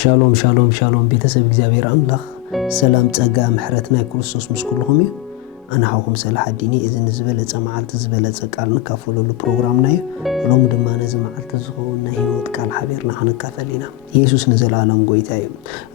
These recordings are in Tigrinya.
ሻሎም ሻሎም ሻሎም ቤተሰብ እግዚአብሔር አምላክ ሰላም ጸጋ ምሕረትና ክርስቶስ ምስኩልኩም እዩ አና ሐኩም ሰላህ አዲኒ እዝን ዝበለጸ መዓልት ዝበለጸ ቃል ንካፈለሉ ፕሮግራም ናይ ሎም ድማ ነዚ መዓልት ዝኸውና ህይወት ቃል ሓቢርና ክንካፈልና ኢየሱስ ንዘላለም ጎይታ እዩ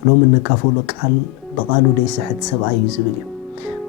ሎም ንካፈሉ ቃል በቃሉ ደይስሕት ሰብአይ ዝብል እዩ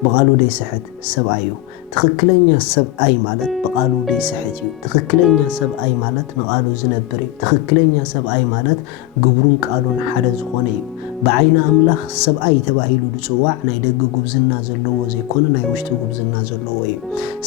በቃሉ ደይስሕት ሰብአይ ትክክለኛ ሰብአይ ማለት በቃሉ ደይስሕት እዩ ትክክለኛ ሰብአይ ማለት ንቃሉ ዝነብር እዩ ትክክለኛ ሰብአይ ማለት ግብሩን ቃሉን ሓደ ዝኾነ እዩ በዓይና አምላኽ ሰብአይ ተባሂሉ ድጽዋዕ ናይ ደግ ጉብዝና ዘለዎ ዘይኮነ ናይ ውሽጡ ጉብዝና ዘለዎ እዩ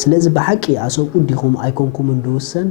ስለዚ በሐቂ አሰቁ ዲኹም አይኮንኩም እንደወሰን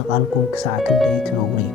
ንቃልኩም ክሳዕ ክንደይ ትነብሩ እዩ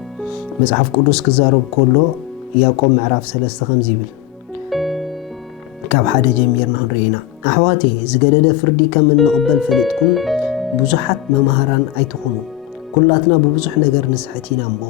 መጽሐፍ ቅዱስ ክዛረብ ከሎ ያዕቆብ ምዕራፍ 3 ከምዚ ይብል ካብ ሓደ ጀሚርና ንሪና አሕዋቴ ዝገደደ ፍርዲ ከም እንቅበል ፈሊጥኩም ብዙሓት መማሃራን አይትኹኑ ኩላትና በብዙሕ ነገር ንስሕቲና እሞ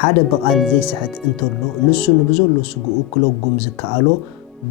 ሓደ በቃል ዘይስሕት እንተሎ ንሱ ንብዘሎ ስጉኡ ክለጉም ዝከኣሎ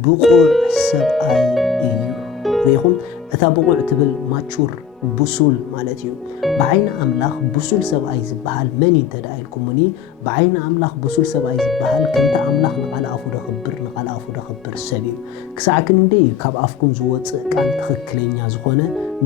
ብቁዕ ሰብአይ እዩ ሪኹም እታ ብቁዕ ትብል ማቹር ቡሱል ማለት እዩ በዓይና አምላኽ ቡሱል ሰብአይ ዝበሃል መን ይተዳይልኩምኒ በዓይና አምላኽ ቡሱል ሰብአይ ዝበሃል ከምታ አምላኽ ንቃል አፉ ደኽብር ሰብ እዩ ክሳዕ ክንደይ ካብ አፍኩም ዝወፅእ ቃል ትክክለኛ ዝኾነ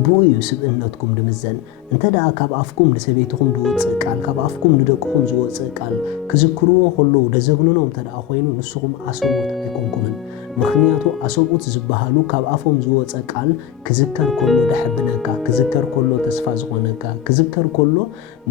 ብኡዩ ስብእነትኩም ድምዘን እንተዳ ካብ አፍኩም ንሰቤትኩም ድወፅእ ቃል ካብ አፍኩም ንደቅኩም ዝወፅእ ቃል ክዝክርዎ ከለዉ ደዘግንኖም ተዳ ኮይኑ ንስኹም አሰቡት አይኮንኩምን ምክንያቱ አሰቡት ዝበሃሉ ካብ አፎም ዝወፅእ ቃል ክዝከር ከሎ ደሕብነካ ክዝከር ከሎ ተስፋ ዝኾነካ ክዝከር ከሎ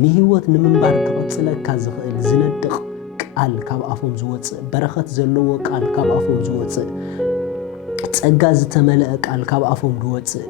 ንህይወት ንምንባር ክቅፅለካ ዝኽእል ዝነድቕ ቃል ካብ አፎም ዝወፅእ በረኸት ዘለዎ ቃል ካብ አፎም ዝወፅእ ጸጋ ዝተመልአ ቃል ካብ አፎም ዝወፅእ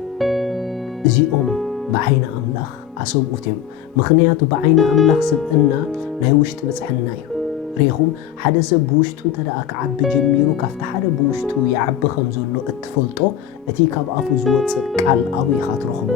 እዚኦም በዓይና አምላኽ አሰቡት እዮም ምክንያቱ በዓይና አምላኽ ስብእና ናይ ውሽጢ ብጽሕና እዩ ሪኹም ሓደ ሰብ ብውሽጡ ተዳኣ ክዓቢ ጀሚሩ ካብቲ ሓደ ብውሽጡ ይዓቢ ከም ዘሎ እትፈልጦ እቲ ካብ አፉ ዝወፅእ ቃል አብይ ኢኻ ትረኽቦ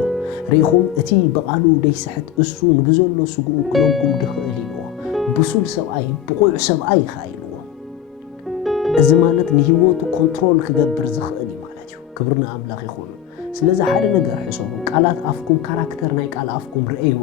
ሪኹም እቲ በቃሉ ደይስሕት እሱ ንብዘሎ ስጉኡ ክለጉም ድኽእል ኢልዎ ብሱል ሰብአይ ብቁዕ ሰብአይ ኢኻ ኢልዎ እዚ ማለት ንህይወቱ ኮንትሮል ክገብር ዝኽእል እዩ ማለት እዩ ክብርና አምላኽ ይኹን ስለዚ ሓደ ነገር ሕሰቡ ቃላት አፍኩም ካራክተር ናይ ቃል አፍኩም ርአይዎ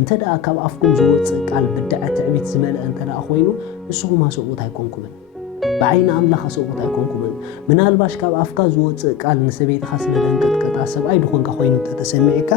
እንተዳ ካብ አፍኩም ዝወፅእ ቃል ብድዕ ትዕቢት ዝመልአ እንተዳ ኮይኑ ንስኹም አሰቡት አይኮንኩምን በዓይና አምላኽ አሰቡት አይኮንኩምን ምናልባሽ ካብ አፍካ ዝወፅእ ቃል ንሰቤትኻ ስለደንቀጥቀጣ ሰብአይ ድኾንካ ኮይኑ ተሰሚዕካ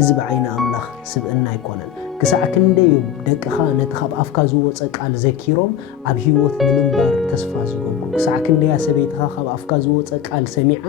እዚ በዓይና አምላኽ ስብእና አይኮነን ክሳዕ ክንደይ ደቅኻ ነቲ ካብ አፍካ ዝወፅእ ቃል ዘኪሮም ኣብ ህይወት ንምንባር ተስፋ ዝገብሩ ክሳዕ ክንደያ ሰበይትኻ ካብ አፍካ ዝወፅእ ቃል ሰሚዓ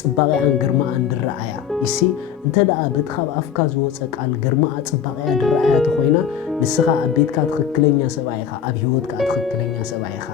ጽባቕያን ግርማኣን ድረኣያ ይሲ እንተደኣ በቲ ካብ አፍካ ዝወፅእ ቃል ግርማኣ ጽባቕያ ድረኣያ ተኾይና ንስኻ ኣብ ቤትካ ትክክለኛ ሰብኣይ ኢኻ ኣብ ህይወትካ ትክክለኛ ሰብኣይ ኢኻ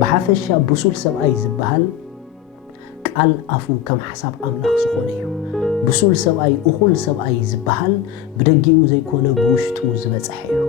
ብሓፈሻ ቡሱል ሰብኣይ ዝበሃል ቃል አፉ ከም ሓሳብ አምላኽ ዝኾነ እዩ ብሱል ሰብአይ እኹል ሰብአይ ዝበሃል ብደጊኡ ዘይኮነ ብውሽጡ ዝበፅሐ እዩ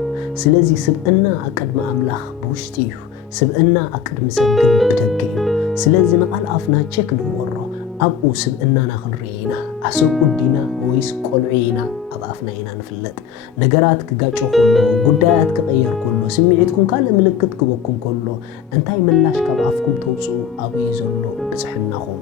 ስለዚ ስብእና አቅድሚ አምላኽ ብውሽጢ እዩ ስብእና አቅድሚ ሰብ ግን ብደጊ እዩ ስለዚ ንቃል አፍና ቼክ ንወሮ ኣብኡ ስብእናና ክንርኢና አሰቁ ዲና ወይስ ቆልዑ ኢና ኣብ አፍና ኢና ንፍለጥ ነገራት ክጋጮ ከሎ ጉዳያት ክቀየር ከሎ ስምዒትኩም ካልእ ምልክት ክበኩም ከሎ እንታይ ምላሽ ካብ አፍኩም ተውፅኡ ኣብኡ ዘሎ ብፅሕናኹም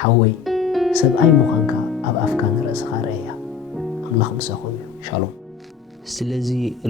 ሓወይ ሰብአይ ምዃንካ ኣብ አፍካ ንርእስኻ ርአያ አምላኽ ምሳኹም እዩ ሻሎም ስለዚ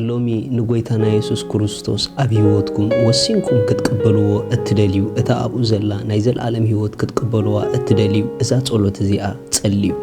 ሎሚ ንጎይታና ኢየሱስ ክርስቶስ ኣብ ህይወትኩም ወሲንኩም ክትቀበልዎ እትደልዩ እታ ኣብኡ ዘላ ናይ ዘለዓለም ህይወት ክትቀበልዋ እትደልዩ እዛ ጸሎት እዚኣ ጸልዩ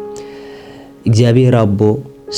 እግዚአብሔር አቦ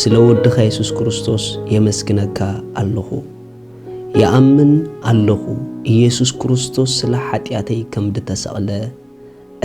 ስለ ወድኻ ኢየሱስ ክርስቶስ የመስግነካ ኣለኹ የአምን ኣለኹ ኢየሱስ ክርስቶስ ስለ ኃጢአተይ ከም ድተሰቕለ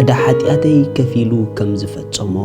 እዳ ኃጢአተይ ከፊሉ ከም ዝፈጸሞ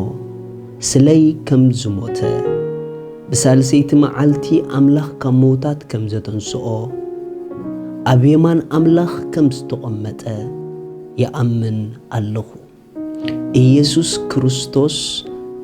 ስለይ ከም ዝሞተ ብሳልሰይቲ መዓልቲ አምላኽ ካብ ሞታት ከም ዘተንስኦ ኣብ የማን አምላኽ ከም ዝተቐመጠ የአምን ኣለኹ ኢየሱስ ክርስቶስ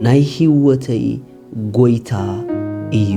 ናይ ህይወተይ ጎይታ እዩ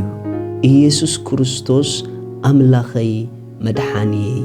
ኢየሱስ ክርስቶስ አምላኸይ መድሓኒየይ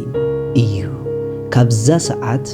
እዩ ካብዛ ሰዓት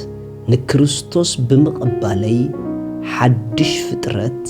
ንክርስቶስ ብምቕባለይ ሓድሽ ፍጥረት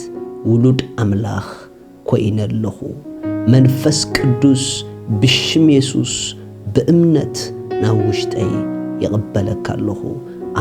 ውሉድ አምላኽ ኮይነለኹ መንፈስ ቅዱስ ብሽም ኢየሱስ በእምነት ናብ ውሽጠይ ይቕበለካ ኣለኹ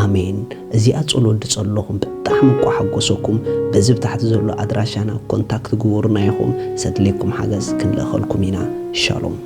አሜን እዚኣ ጸሎት ድጸለኹም ብጣዕሚ እኳ ሓጎሰኩም በዚ ብታሕቲ ዘሎ ኣድራሻና ኮንታክት ግበሩና ኢኹም ሰድለይኩም ሓገዝ ክንለኸልኩም ኢና ሻሎም